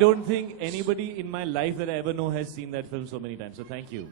don't think anybody in my life that I ever know has seen that film so many times. So thank you.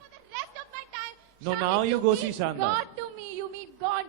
For the rest of my time. No, Shahid, now you go see mean Shandar. God to me, you mean God.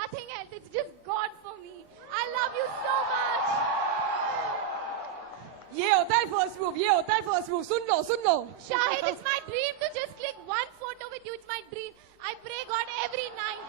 Nothing else. It's just God for me. I love you so much. ये होता है first move, ये होता है first move. Soon low. Shahid, it's my dream to just click one photo with you. It's my dream. I pray God every night.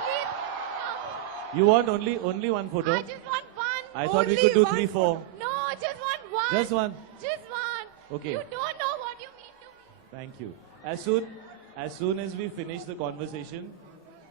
Please come. You want only one photo? I just want one. I thought we Only could do one 3, 4. No, just want one. Just one. Just one. Okay. You don't know what you mean to me. Thank you. As soon as we finish the conversation,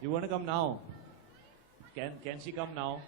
you want to come now? Can she come now?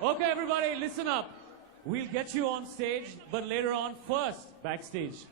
Okay, everybody, listen up. We'll get you on stage, but later on, first. Backstage.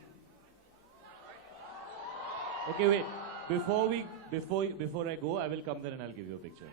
Okay, wait. Before I go, I will come there and I'll give you a picture.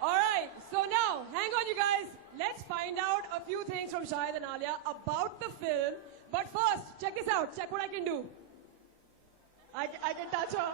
Alright, so now, hang on you guys. Let's find out a few things from Shahid and Alia about the film. But first, check this out. Check what I can do. I can touch her.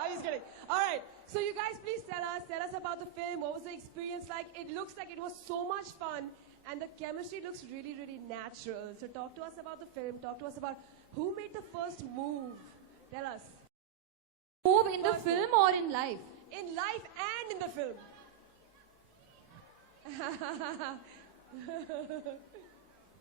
I'm just kidding. Alright, so you guys please tell us about the film. What was the experience like? It looks like it was so much fun. And the chemistry looks really, really natural. So talk to us about the film. Talk to us about who made the first move. Tell us. Move in the First film or in life? In life and in the film.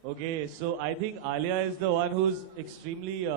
Okay, so I think Alia is the one who's extremely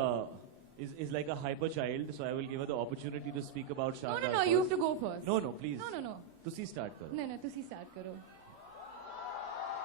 is like a hyper child. So I will give her the opportunity to speak about Shandar. No, you have to go first. No, please. No. तुसी start करो. No, तुसी start करो.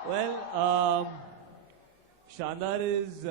Well, Shandar is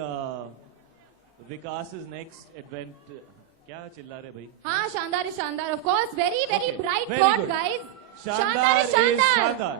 Vikas's next advent. क्या चिल्ला रहे भाई? हाँ, Shandar is Shandar, of course. Very Okay, bright very thought, good. guys. Shandar is is Shandar. Shandar.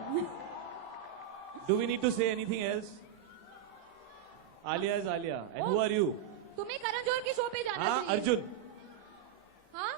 Do we need to say anything else? Alia is Alia. And who are you? तुम्हें करण जौहर के show पे जाना हाँ, चाहिए. Arjun. हाँ?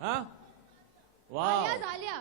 Huh? Wow. Alia's Alia.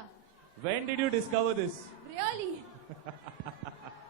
When did you discover this? Really?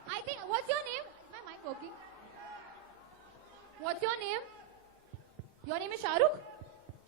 I think, what's your name? Is my mic working? What's your name? Your name is Shahrukh?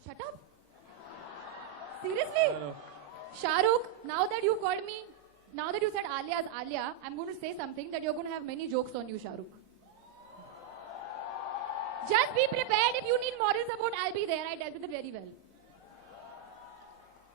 Shut up. Seriously? Hello. Shahrukh, now that you called me, now that you said Alia's Alia, I'm going to say something that you're going to have many jokes on you, Shahrukh. Just be prepared. If you need moral support, I'll be there. I dealt with it very well.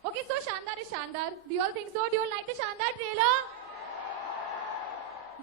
Okay, so Shandar is Shandar. Do you all think so? Do you all like the Shandar trailer?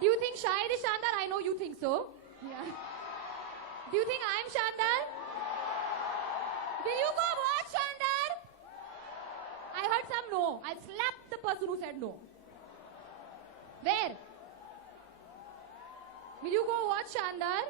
Do you think Shahid is Shandar? I know you think so. Yeah. Do you think I'm Shandar? Will you go watch Shandar? I heard some no. I'll slap the person who said no. Where? Will you go watch Shandar?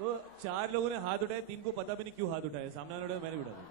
वो 4 लोगों ने हाथ उठाए, 3 को पता भी नहीं क्यों हाथ उठाए. सामने वाले मैंने उठा दिया.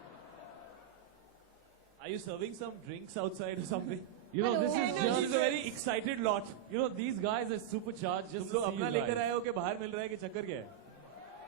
Are you serving some drinks outside or something? You know, this This is is a very excited lot. You know, these guys are supercharged just तुम लोग to see अपना you लेकर guys. आए हो कि बाहर मिल रहा है कि चक्कर क्या है?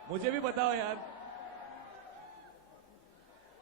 मुझे भी पता हो यार.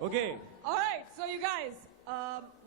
Okay. Alright, so you guys,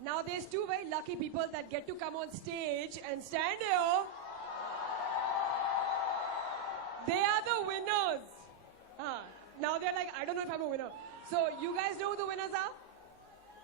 now there's 2 very lucky people that get to come on stage and stand here. They are the winners. Now they're like, I don't know if I'm a winner. So you guys know who the winners are?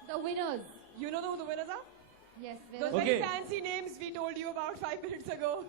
The winners. You know who the winners are? Yes, Those very very Okay. fancy names we told you about 5 minutes ago.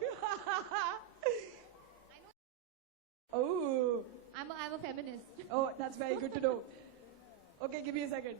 Oh, I'm a feminist. oh, that's very good to know. Okay, give me a second.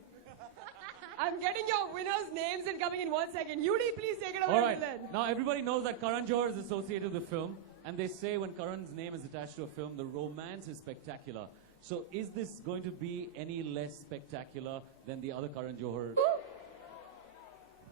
I'm getting your winners' names and coming in 1 second. Yudi, please take it away All right. then. Now, everybody knows that Karan Johar is associated with film. And they say when Karan's name is attached to a film, the romance is spectacular. So is this going to be any less spectacular than the other Karan Johar?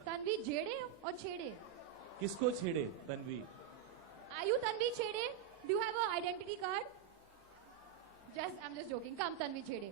Tanvi Jede or Chede? किसको छेड़े Tanvi? Are you Tanvi Chede? Do you have an identity card? I'm just joking. Come, Tanvi Chede.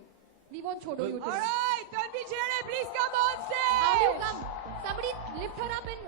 We won't chodo you today. Alright, Tanvi Chede, please come on How do you stage. come? Somebody lift her up and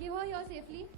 give her here safely.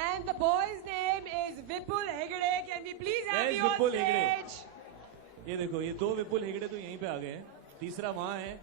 And the boy's name is Vipul Hegde. Can we please have Where's you on Vipul stage? Hegde? ये देखो, ये 2 विपुल हेगड़े तो यहीं पे आ गए हैं. तीसरा वहाँ है.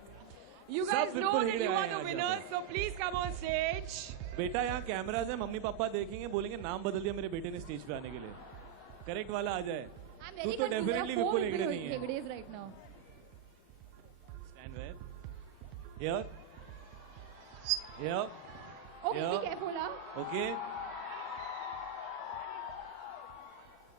You सब guys know Vipul that Hegde you आए are हैं the आज winners, यहाँ so please come on stage. बेटा यहाँ कैमराज है, मम्मी पापा देखेंगे, बोलेंगे नाम बदल दिया मेरे बेटे ने स्टेज पे आने के लिए. करेक्ट वाला आ जाए. I'm तू very तो confused. डेफिनेटली There are विपुल 4 हेगड़े नहीं है. Hegdes right now. Stand where? Here. Here. Okay, Yeah. be careful, huh? Okay.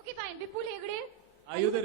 Okay, fine. Vipul Hegde. Are you the?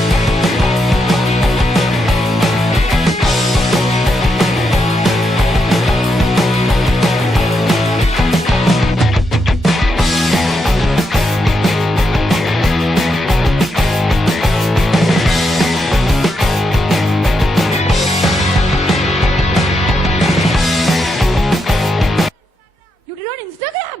You did on Instagram.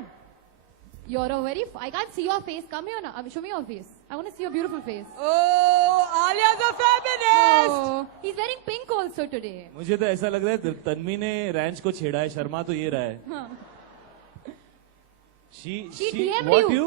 You're a very. I can't see your face. Come here now. Show me your face. I want to see your beautiful face. Oh, Alia's a feminist. Oh, he's wearing pink also today. मुझे तो ऐसा लग रहा है तन्वी ने ranch को छेड़ा है. शर्मा तो ये रहा है. Huh. She DM'd what you. you?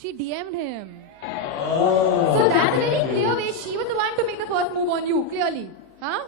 She DM'd him. So that's very clear way. She was the one to make the first move on you, clearly. Huh?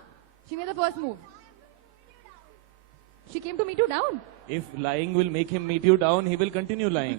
She made the first move. She came to meet you down. If lying will make him meet you down, he will continue lying.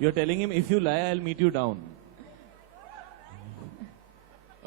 You're telling him, if you lie, I'll meet you down.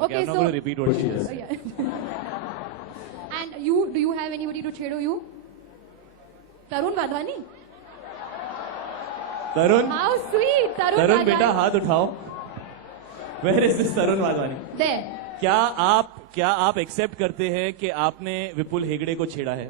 Okay, I'm not so. going to repeat what she Oh, said. yeah. And you, do you have anybody to chedo you? Tarun Vadwani? Tarun, How sweet, Tarun Tarun Vadwani. बेटा हाथ उठाओ. Where is this Tarun Wadhwani? There. क्या आप accept करते हैं कि आपने विपुल हेगड़े को छेड़ा है?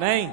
नहीं.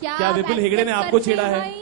क्या आप विपुल हेगड़े ने accept आपको करते छेड़ा है? हैं?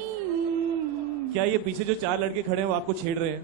क्या ये पीछे जो 4 लड़के खड़े हैं वो आपको छेड़ रहे हैं?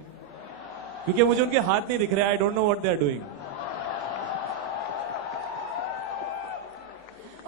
क्योंकि मुझे उनके हाथ नहीं दिख रहे. I don't know what they are doing.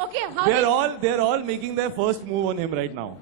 Okay, how They are all making their first move on him right now.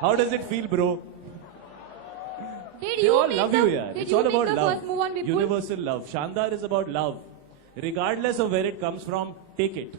How does it feel, bro? did They you all make love the, you, yeah. Did It's you all make about the love. first move on Vipul? Universal love. Shandar is about love. Regardless of where it comes from, take it.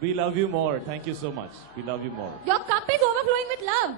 We love you more. Thank you so much. We love you more. Your cup is overflowing with love.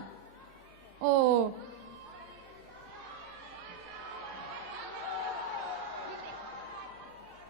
Oh.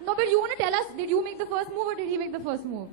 No, but you want to tell us, did you make the first move or did he make the first move?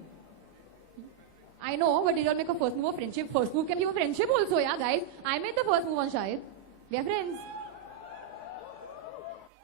I know, but did you all make a first move of friendship? First move can be a friendship also, yeah, guys. I made the first move on Shahid. We are friends.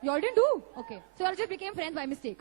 You all didn't do? Okay. So you all just became friends by mistake.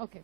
Okay.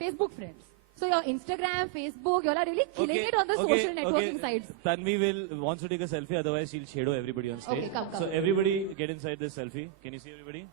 Facebook friends. So your Instagram, Facebook, you all are really killing it on the social networking sites. Tanvi wants to take a selfie, otherwise she'll shadow everybody on stage. Okay, come. So everybody get inside this selfie. Can you see everybody?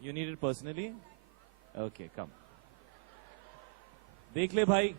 You need it personally? Okay, come. देख ले भाई,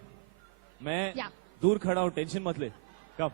मैं Yeah. दूर खड़ा हूँ, tension मत ले. Come.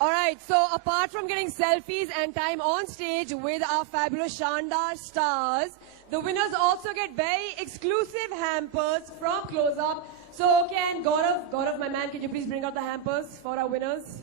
All right, so apart from getting selfies and time on stage with our fabulous Shandar stars, the winners also get very exclusive hampers from Close Up. So can Gaurav, my man, can you please bring out the hampers for our winners?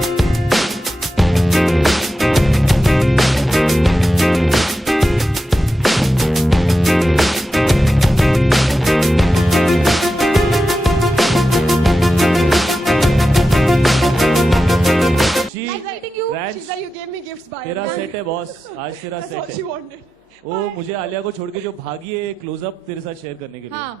Nice meeting you. Raj, She said you gave me gifts by तेरा set है boss, आज तेरा That's set all she है. wanted. वो मुझे आलिया को छोड़ के जो भागी है क्लोजअप तेरे साथ शेयर करने के लिए. हाँ.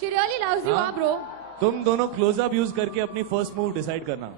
She really loves you, हाँ? huh, bro? तुम दोनों क्लोजअप यूज करके अपनी फर्स्ट मूव डिसाइड करना.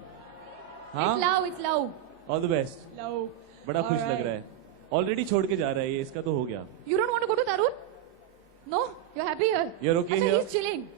हाँ, It's love, it's love. All the best. No. बड़ा खुश Alright. लग रहा है. ऑलरेडी छोड़ के जा रहा है ये, इसका तो हो गया. You don't want to go to Tarun? No? You're happy here? You're okay Achha, here? he's chilling.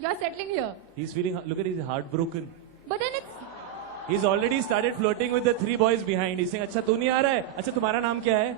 You're settling here. He's feeling, look at, he's heartbroken. But then it's... He's already started flirting with the 3 boys behind. He's saying, अच्छा तू नहीं आ रहा है? अच्छा तुम्हारा नाम क्या है?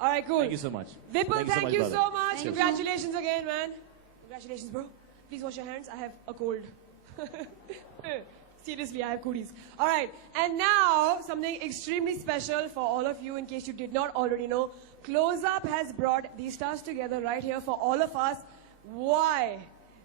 All right, cool. Thank you so much. Vipul, thank you brother. so much. Thank you. Congratulations again, man. Congratulations, bro. Please wash your hands. I have a cold. Seriously, I have cooties. All right, and now something extremely special for all of you in case you did not already know. Close Up has brought these stars together right here for all of us. Why?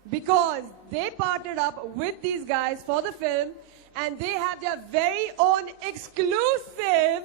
Because they partnered up with these guys for the film and they have their very own exclusive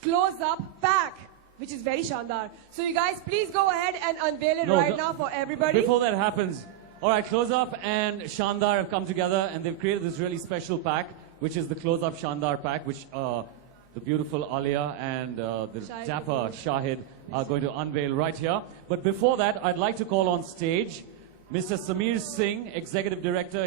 close-up pack, which is very shandar. So you guys, please go ahead and unveil it right now for everybody. Before that happens, all right, Close Up and Shandar have come together and they've created this really special pack, which is the Close Up Shandar pack, which the beautiful Alia and the Shahid dapper Kapoor. Shahid are going to unveil right here. But before that, I'd like to call on stage Mr. Samir Singh, Executive Director,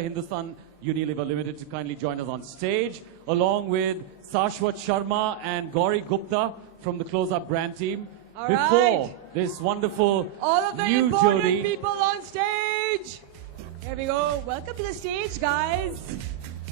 Hindustan Unilever Limited, to kindly join us on stage, along with Sashwat Sharma and Gauri Gupta from the Close Up brand team. All Before right. this wonderful All of the new important Jodi. people on stage. Here we go. Welcome to the stage, guys.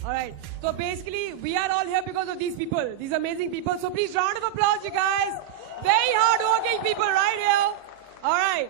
All right. So basically, we are all here because of these people, these amazing people. So please, round of applause, you guys. Very hardworking people right here. All right.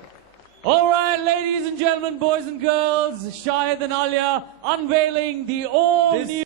All right, ladies and gentlemen, boys and girls, Shahid and Alia unveiling the all-new...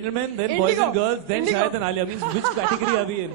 Gentlemen, then boys Indigo. and girls, then Indigo. Shahid and Alia. Means which category are we in?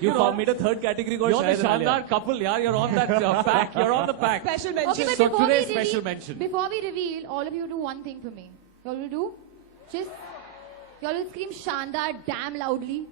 You made a third category called You're the Shahid and Alia. Shandar couple, yeah? You're on that pack. You're on the pack. Special Okay, mention. but So before today's we special reveal, mention. Before we reveal, all of you do one thing for me. You all will do? Just, you all will scream Shandar damn loudly.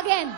Again.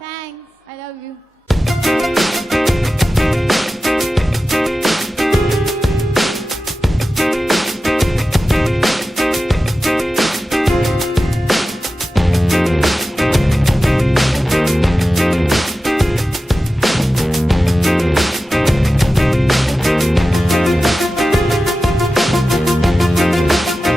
Thanks. I love you.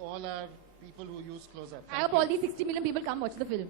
All our people who use Close Up. I hope all these 60 million people come watch the film.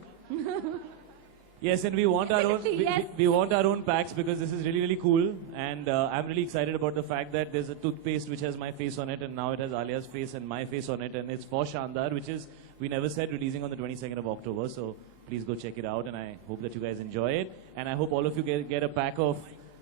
Yes, and we want our own. Yes. We want our own packs because this is really, really cool. And I'm really excited about the fact that there's a toothpaste which has my face on it, and now it has Alia's face and my face on it, and it's for Shandar, which is, we never said, releasing on the 22nd of October. So please go check it out, and I hope that you guys enjoy it. And I hope all of you get a pack of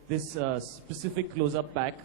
this specific close-up pack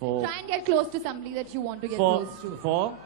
for Try and get close to somebody that you want to get close to. for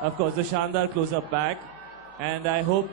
of course the Shandar close-up pack, and I hope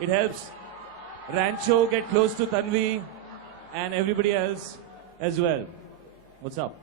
it helps Rancho get close to Tanvi and everybody else as well. What's up?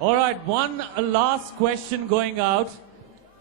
All right, one last question going out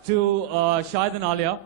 to Shahid and Alia.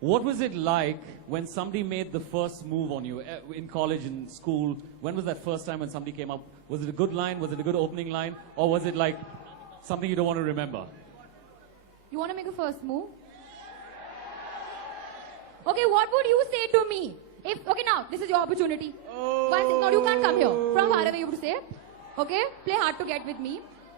What was it like when somebody made the first move on you in college and school? When was that first time when somebody came up? Was it a good line? Was it a good opening line? Or was it like something you don't want to remember? You want to make a first move? Okay, what would you say to me? Okay, now, this is your opportunity. No, you can't come here. From far away, you would say. Okay? Play hard to get with me.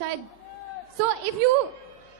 Shahid. So,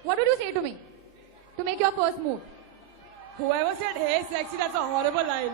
what would you say to me? To make your first move? Whoever said, hey, sexy, that's a horrible line.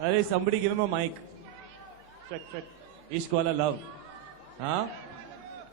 Arey, somebody give him a mic. Check. Ishq wala love. Huh?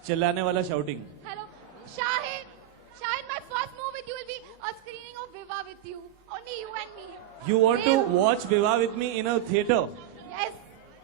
Chillane wala shouting. Hello. Shahid, my first move with you will be a screening of Viva with you. Only you and me. You want to Babe. watch Viva with me in a theater?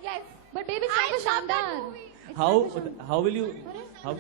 Yes. But baby, it's like a Shandar. It's How like a Shandar. how will you? How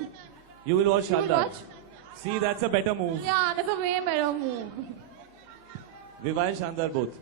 you will watch You will Shandar? watch? See, that's a better move. Yeah, that's a way better move. Viva and Shandar both.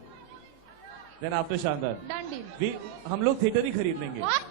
Then after Shandar. Done deal. हम लोग theatre ही खरीद लेंगे What?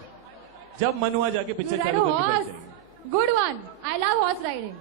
जब मन हुआ जाके You picture ride a चालू करके बैठ horse. जाएंगे Good one. I love horse riding.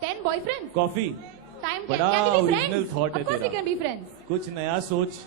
Ten boyfriends. Coffee Time बड़ा can we be original friends? thought है Of course we तेरा। can be friends. कुछ नया सोच।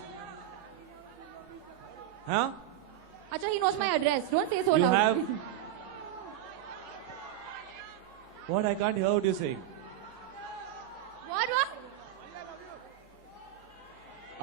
हाँ? Acha, he knows my address. Don't say so You loud. have. What? I can't hear what you're saying. What?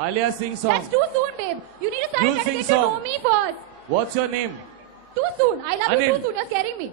Alia, sing song. That's too soon, babe. You need to start You'll getting sing to know song. me first. What's your name? Too soon. I love you Anil. too soon. You're scaring me.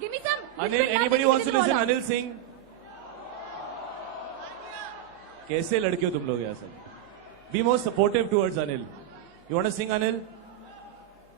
Give me some. little Anil, bit love anybody and wants to give it listen? all out. Anil, sing. कैसे लड़के हो तुम लोग यहाँ से? Be more supportive towards Anil. You want to sing, Anil?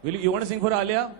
You want to sing for Alia?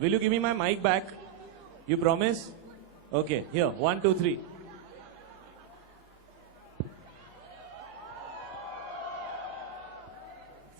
Will you give me my mic back? You promise? Okay, here, 1, 2, 3.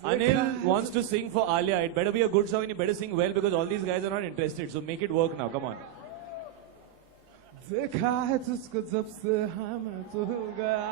Anil wants to sing for Alia. It better be a good song and you better sing well because all these guys are not interested. So make it work now. Come on. देखा है तुझको जब से हाँ मैं तो हो गया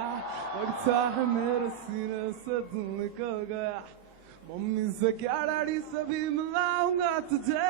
लगता है मेरे सीने से दिल निकल गया मम्मी से क्या डैडी से भी मिलाऊंगा तुझे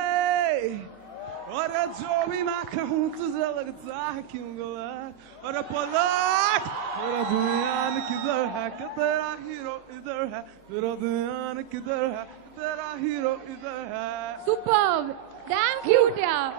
और जो भी ना कहूँ तुझे लगता है क्यों गलत और पलट मेरा दुनिया किधर है कि तेरा हीरो इधर है मेरा दुनिया किधर है तेरा हीरो इधर है Superb. Damn cute, yeah.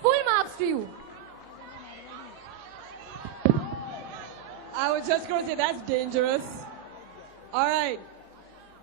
Full marks to you. I was just going to say that's dangerous. All right.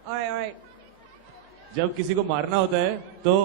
All right, all right. जब किसी को मारना होता है तो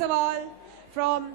first of all, from...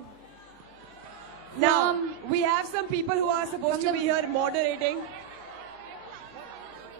Now, we have some people who are supposed to be here moderating.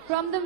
From the...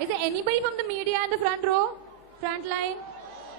Is there anybody from the media in the front row? Front line?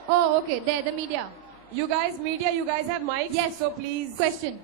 Oh, okay. There, the media. You guys, media, you guys have mics? Yes. So please... Question.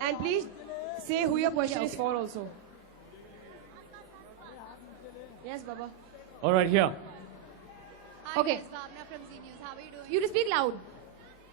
And please say who your question is for also. Yes, Baba. All right, here. Hi Okay. guys, Bhavna from Z News. How are you doing? You to speak loud.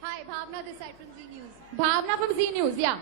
Hi, Bhavna this side from Z News. Bhavna from Z News, yeah.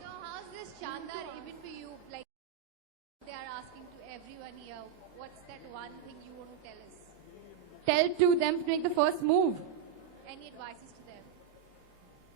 So how's this Shandar event for you? Like they are asking to everyone here, what's that one thing you want to tell us? Tell to them to make the first move. Any advices to them?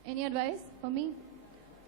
Any advice for me?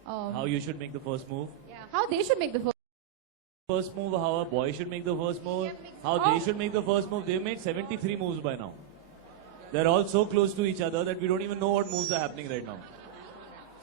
How you should make the first move. Yeah. How they should make the First move, how a boy should make the first move, how they should make the first move. They've made 73 moves by now. They're all so close to each other that we don't even know what moves are happening right now.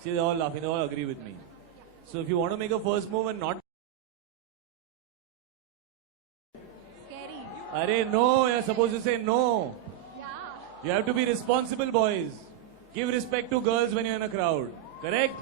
See, they're all laughing, they all agree with me. So if you want to make a first move and not... Scary. Arey, no, you're supposed to say no. Yeah. You have to be responsible, boys. Give respect to girls when you're in a crowd. Correct?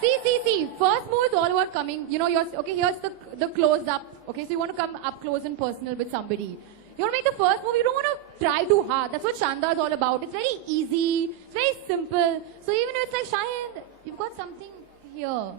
See. First move is all about coming. You know, okay, here's the close up. Okay, so you want to come up close and personal with somebody. You want to make the first move, you don't want to try too hard. That's what Shandar is all about. It's very easy, it's very simple. So even if it's like, Shahid, you've got something here. Oh,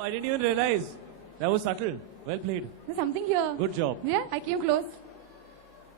I didn't even realize. That was subtle. Well played. There's something here. Good job. Yeah, I came close.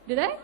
Did I?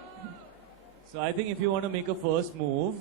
So I think if you want to make a first move,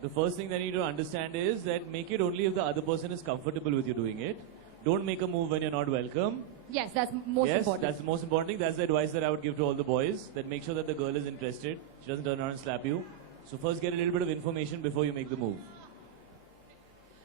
the first thing that you need to understand is that make it only if the other person is comfortable with you doing it. Don't make a move when you're not welcome. Yes, that's most important. That's the most important thing. That's the advice that I would give to all the boys. That make sure that the girl is interested. She doesn't turn around and slap you. So first get a little bit of information before you make the move.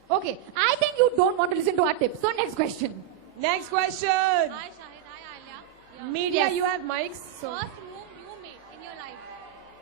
Okay, I think you don't want to listen to our tips. So next question. Next question. Hi Shahid, hi Alia. Yeah. Media, Yes. you have mics. So First move you made in your life.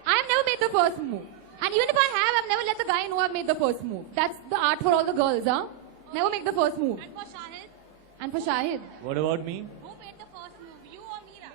I have never made the first move. And even if I have, I've never let the guy know I've made the first move. That's the art for all the girls, huh? Never make the first move. And for Shahid, And for Shahid. What about me? who made the first move? You or Meera?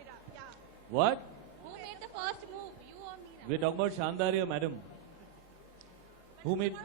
What? Who made the first move? You or Meera? We're talking about Shandar here, madam. Who made...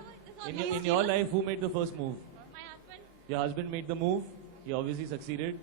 In your life, who made the first move? My husband. Your husband made the move. He obviously succeeded.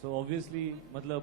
So obviously, मतलब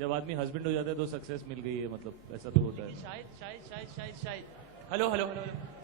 जब आदमी husband हो जाता है तो success मिल गई है मतलब ऐसा तो होता है. Shahid. Hello.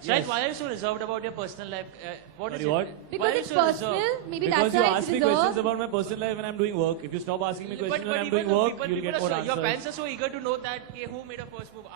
Shahid, why are you so reserved about your personal life? What is Sorry, it? what? Why Because are you it's so personal, reserved? maybe Because that's you why it's ask me questions reserved. about my personal life when I'm doing work. If you stop asking me questions when I'm doing even work, people, you'll get more your fans answers. are so eager to know that who made a first move.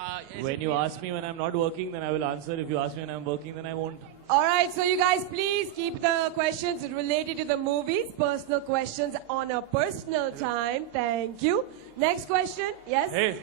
When you ask me when I'm not working, then I will answer. If you ask me when I'm working, then I won't. Alright, so you guys please keep the questions related to the movies, personal questions on a personal time. Thank you. Next question, yes? Hey,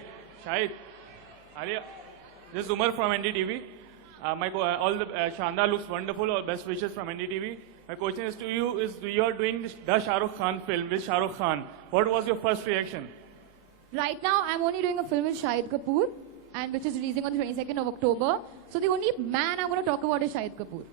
Shahid, Alia, this is Umar from NDTV. Shandar looks wonderful. All best wishes from NDTV. My question is to you: you are doing the Shah Rukh Khan film with Shah Rukh Khan. What was your first reaction? Right now, I'm only doing a film with Shahid Kapoor, and which is releasing on the 22nd of October. So the only man I'm going to talk about is Shahid Kapoor.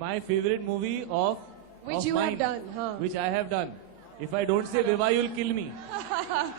My favorite movie of Which of you have mine, done, huh? Which I have done. If I don't say Viva, you'll kill me.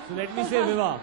So let me say Viva.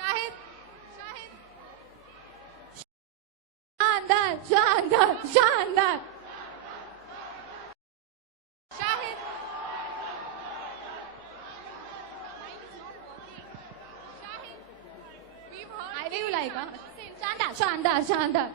Shahid. Shandar. Shahid. Shahid. We've heard. I really like, huh? Shandar.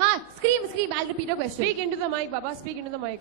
Huh, scream. I'll repeat a question. Speak into the mic, Baba. Speak into the mic.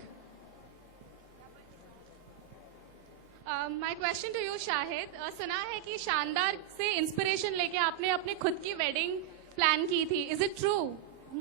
My question to you Shahid सुना है कि शानदार से inspiration लेके आपने अपने खुद की वेडिंग प्लान की थी is it true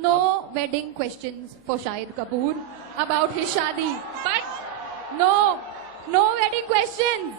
No wedding questions for Shahid Kapoor about his shadi. But No wedding questions.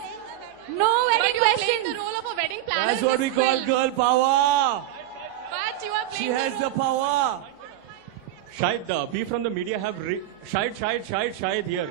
No wedding you are playing questions. The role of a wedding planner That's what we call girl power. But you are She has the power. Shahid, we from the media have Shahid here.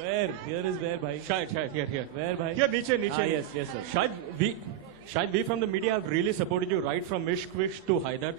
Where? Here is where, bhai? Shahid, here. Where, bhai? Here, niche. Ah, yes, sir. Shahid, we from the media have really supported you right from Ishq Wish to Haider.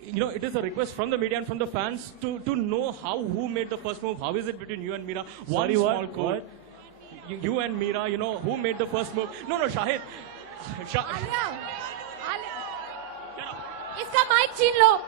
you know, it is a request from the media and from the fans to know who made the first move. How is it between you and Meera? Sorry, One what? small code. What? You and Meera, you know, who made the first move? No, Shahid. इसका mic छीन लो.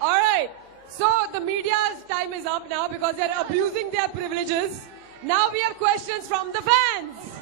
All right. So the media's time is up now because they're abusing their privileges. Now we have questions from the fans.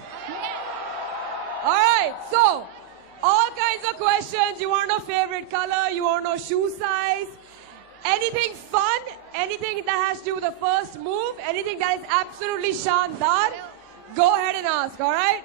All right. So all kinds of questions. You want to know favorite color? You want to know shoe size? Anything fun? Anything that has to do with the first move? Anything that is absolutely shandar? Go ahead and ask. All right.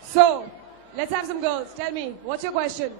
So let's have some girls. Tell me, what's your question?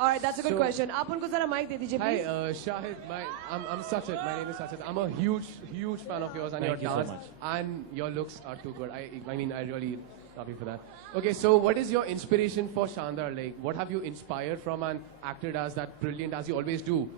All right, that's a good question. आप उनको जरा mic दे दीजिए, Hi, please. Shahid. I'm Sachin. My name is Sachin. I'm a huge fan of yours and Thank your you so dance. much. And your looks are too good. I mean, I really love you for that. Okay, so what is your inspiration for Shandar? Like, what have you inspired from and acted as that brilliant as you always do?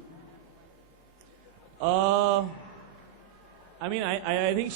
I mean, I think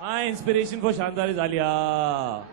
my inspiration for Shandar is Alia.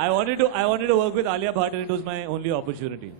I wanted to work with Alia Bhatt and it was my only opportunity.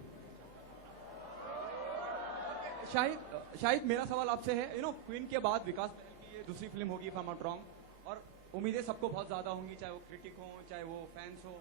Shahid मेरा सवाल आपसे है, you know queen के बाद विकास की ये दूसरी film होगी, if I am not wrong, और उम्मीदें सबको बहुत ज्यादा होंगी, चाहे वो क्रिटिक हो चाहे वो फैंस हो,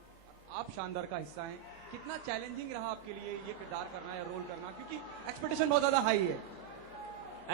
आप शानदार का हिस्सा हैं. कितना चैलेंजिंग रहा आपके लिए ये किरदार करना या रोल करना, क्योंकि एक्सपेक्टेशन बहुत ज्यादा हाई है.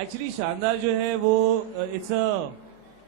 Actually, शानदार जो है वो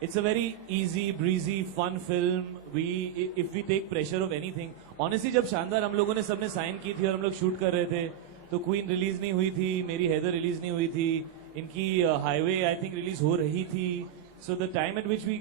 it's a very easy, breezy, fun film. If we take pressure of anything, honestly, जब शानदार हम लोगों ने सबने साइन की थी और हम लोग शूट कर रहे थे, तो क्वीन रिलीज नहीं हुई थी, मेरी हैदर रिलीज नहीं हुई थी, इनकी हाईवे आई थिंक रिलीज हो रही थी. So the time at which we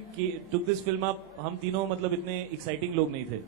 took this film up, हम तीनों मतलब इतने एक्साइटिंग लोग नहीं थे.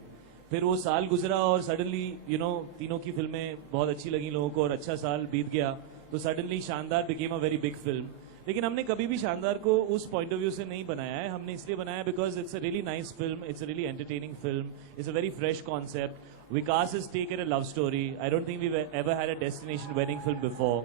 फिर वो साल गुजरा और सडनली तीनों की फिल्में बहुत अच्छी लगी लोगों को और अच्छा साल बीत गया, तो सडनली शानदार became a very big film. लेकिन हमने कभी भी शानदार को उस पॉइंट ऑफ व्यू से नहीं बनाया है. हमने इसलिए बनाया because it's a really nice film, it's a really entertaining film, it's a very fresh concept. Vikas has taken a love story. I don't think we've ever had a destination wedding film before.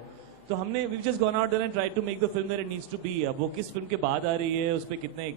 तो हमने we've just gone out there and tried to make the film that it needs to be. अब वो किस film के बाद आ रही है, उस पे कितने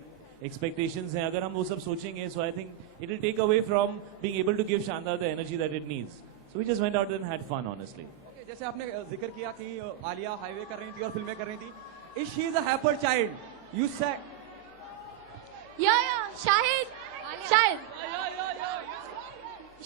expectations हैं, अगर हम वो सब सोचेंगे, so I think it will take away from being able to give Shandar the energy that it needs. So we just went out there and had fun, honestly. Okay, जैसे आपने जिक्र किया कि आलिया हाईवे कर रही थी और फिल्में कर रही थी. Is she is a hyper child? You said. Yeah, Shahid.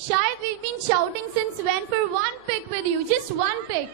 Shahid, we've been shouting since when for one pic with you, just one pic.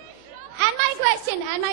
And my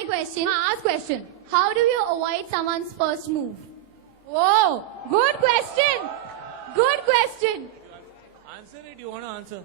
question. Ask question. How do you avoid someone's first move? Whoa, good question. Answer it. You want to answer?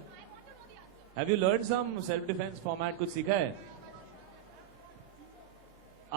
Have you learned some self-defense format? कुछ सीखा है?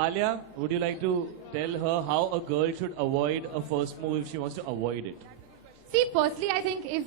Alia, would you like to tell her how a girl should avoid a first move if she wants to avoid it? See, firstly, I think you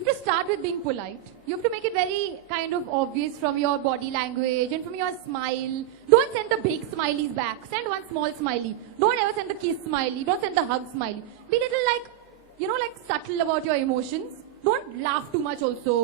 have to start with being polite. You have to make it very kind of obvious from your body language and from your smile. Don't send the big smileys back. Send one small smiley. Don't ever send the kiss smiley. Don't send the hug smiley. Be little like subtle about your emotions. Don't laugh too much also.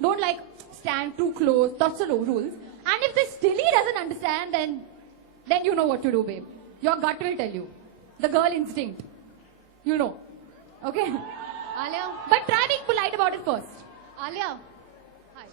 Don't stand too close. That's the rules. And if this still doesn't understand, then you know what to do, babe. Your gut will tell you. The girl instinct. You know. Okay? Alia. But try being polite about it first. Alia. Hi.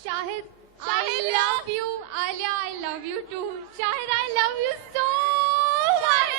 Shahid, I love you. Alia, I love you too. Shahid, I love you so much.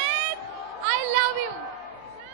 I love you.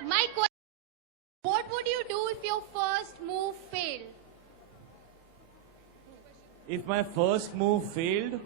My question, what would you do if your first move failed? If my first move failed,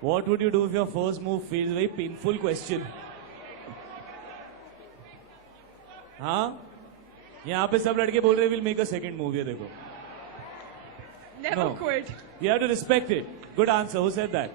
what would you do if your first move fails? Very painful question. हाँ, यहाँ पे सब लड़के बोल रहे will make a second move. ये देखो. Never quit. You have to respect it. Good answer. Who said that?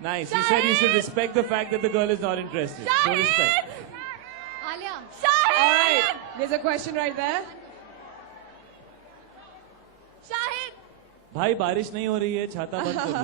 Nice. You said you should respect the fact that the girl is not interested. So respect. Alia. All right. There's a question right there. Shahid. भाई बारिश नहीं हो रही है, छाता बंद कर लो.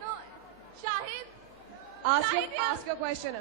No, Shahid. Ask your question.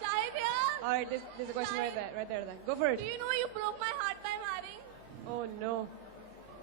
Shahid here. All right, there's a question right there. Go for it. Do you know you broke my heart by marrying? Oh no.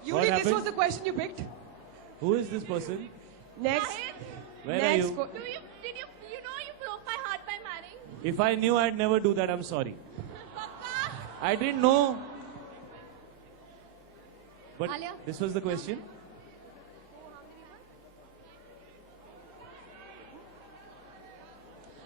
What This happened? was the question you picked. Who is this person? Next. Shahid. Where are you? Did you know you broke my If I knew, I'd never do that. I'm sorry. I didn't know. But Alia? this was the question.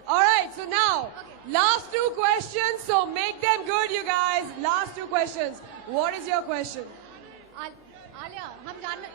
All right, so now, last two questions. So make them good, you guys. Last two questions. What is your question? Alia हम जानना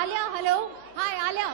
Alia hello hi Alia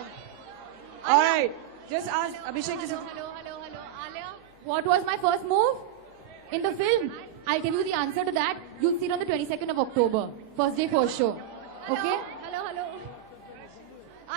All right, just ask Abhishek. hello Alia what was my first move in the film? I'll tell you the answer to that. You'll see it on the 22nd of October, first day first show. Okay? Hello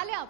Alia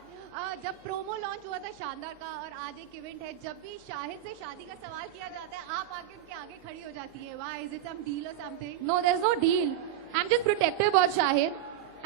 जब promo launch हुआ था शानदार का और आज एक event है, जब भी शाहिद से शादी का सवाल किया जाता है आप आके उनके आगे खड़ी हो जाती है. Why? Is it some deal or something? No, there's no deal. I'm just protective about Shahid.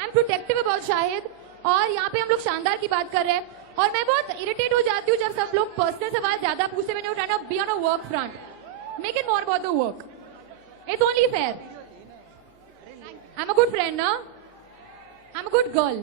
I'm protective about Shahid. और यहाँ पे हम लोग शानदार की बात कर रहे हैं और मैं बहुत इरिटेट हो जाती हूँ जब सब लोग पर्सनल सवाल ज्यादा पूछते हैं. When you're trying to be on a work front, make it more about the work. It's only fair. I'm a good friend, no? I'm a good girl.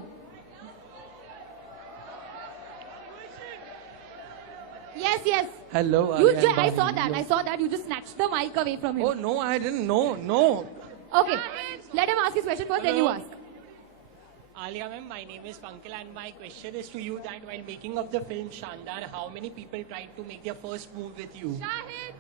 Yes. Hello. I saw that. I saw that. You just snatched the mic away from him. Oh no, I didn't know. No. Okay. Let him ask his question first, then you ask. Alia ma'am, my name is Pankaj and my question is to you that while making of the film Shandar, how many people tried to make their first move with you? Shahid!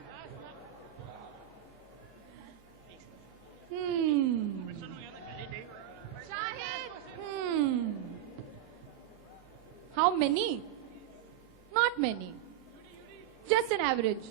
How many? Not many. Just an average.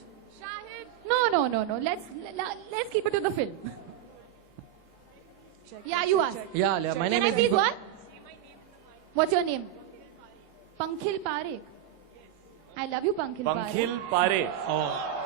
No. Let's keep it to the film. Yeah, you ask. Yeah, Alia, my name Can is I please Deepak. what? What's your name? Pankhil Parekh. I love you, Pankhil Parekh. Pankhil Parekh. Oh.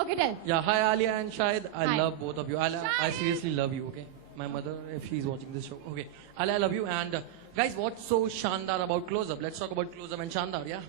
Okay, tell. Yeah, hi Alia and Shahid. I Hi. love both of you. Alia, I seriously love you, okay? My mother, if she's watching this show. Okay. Alia, I love you. And guys, what's so Shandar about Close Up? Let's talk about Close Up and Shandar, yeah?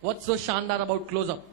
What's so Shandar about Close Up?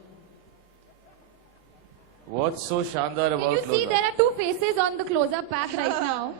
What's so Shandar Can about you see Close-Up? there are two faces on the close-up pack right now?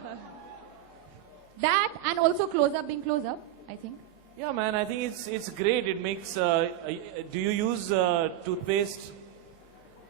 That and also close-up being close-up, I think. Yeah, man, I think it's great. It makes. Do you use toothpaste?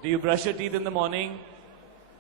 Do you brush your teeth in the morning?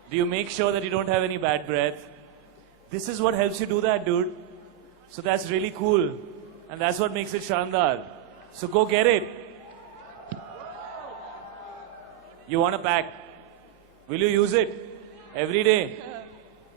Do you make sure that you don't have any bad breath? This is what helps you do that, dude. So that's really cool, and that's what makes it Shandar. So go get it. You want a pack? Will you use it every day?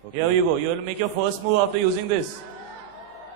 Okay. Here you go. You will make your first move after using this.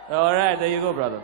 All right, there you go, brother.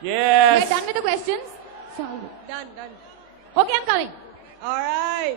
Yes. We're done with the questions? Sorry. Done. Okay, I'm coming. All right.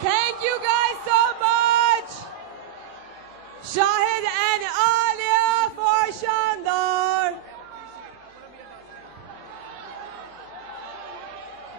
Thank you guys so much. Shahid and Alia for Shandar.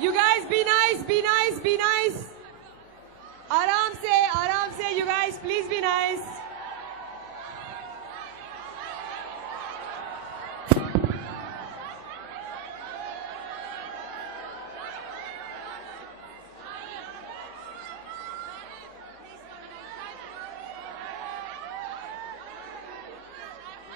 You guys be nice. Aram se, you guys, please be nice.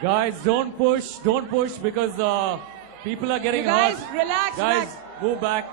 Guys, don't push because people are getting You guys, hurt. relax, Guys, relax. move back.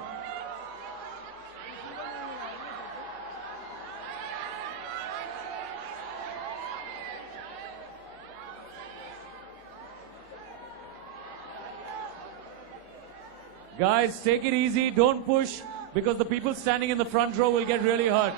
Guys, take it easy, don't push because the people standing in the front row will get really hurt.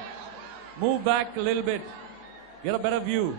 Move back a little bit. Get a better view.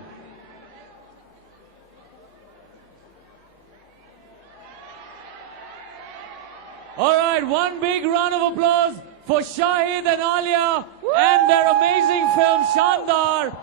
All right, one big round of applause for Shahid and Alia and their amazing film Shandar.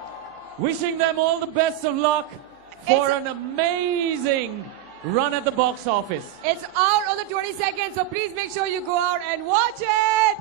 Wishing them all the best of luck for an amazing run at the box office. It's out on the 22nd, so please make sure you go out and watch it.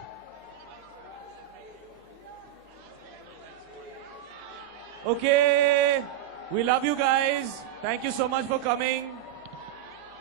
Okay, we love you guys. Thank you so much for coming.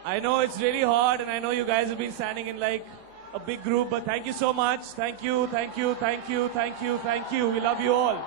I know it's really hot and I know you guys have been standing in like a big group, but thank you so much. Thank you. We love you all.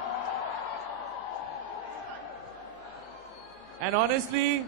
And honestly,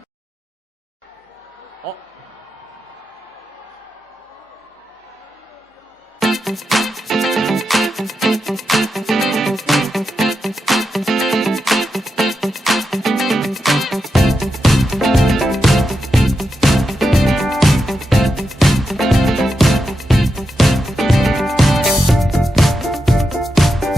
oh.